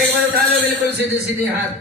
एक बार उठा लो बिल्कुल सीधे सीधे हाथ,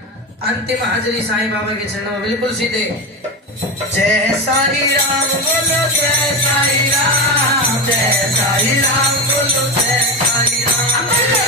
अंतिम हाजिरी साईं बाबा के चरणों में बिल्कुल सीधे। जय साई राम बोलो, जय साई राम, जय साई राम बोलो, जय साई राम, जय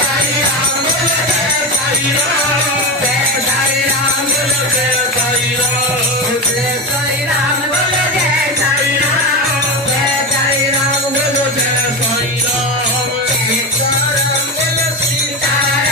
साई राम बोलो, जय साई राम, जय साई राम बोलो, जय साई राम, जय साई राम बोलो, जय साई राम, जय साई राम बोलो, जय साई राम, सीताराम बोलो, सीताराम,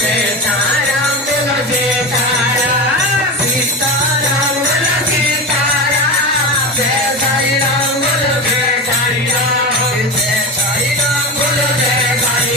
जय साराम बोलो, जय साराम, सीताराम बोलो, सीताराम, जय साई राम बोलो, जय साई राम, जय साई राम बोलो, जय साई राम,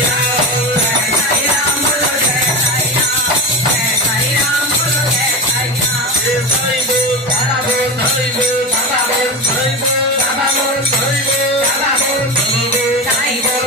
जय साई राम बोलो, जय साई राम, जय साई राम बोलो, जय साई राम, जय साई बोल बाबा बोल, साई बोल बाबा बोल, साई बोल बाबा बोल, साई बोल बाबा बोल, साई बोल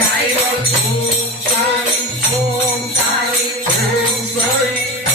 साई बोल, ओम साई ओम साई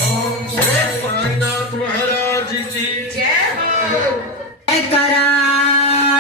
ओम साई, साईनाथ महाराज की जय हो। करा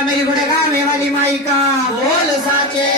मेरी गुणगाने वाली माई का बोल साचे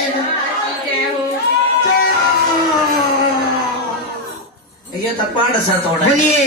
ये तो पाड़ सा तोड़ा। बोलिए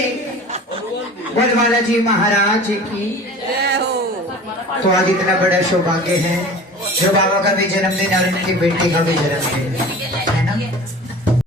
बोल बालाजी महाराज की। तो आज इतना बड़ा सौभाग्य है जो बाबा का भी जन्मदिन और इनकी बेटी का भी जन्मदिन।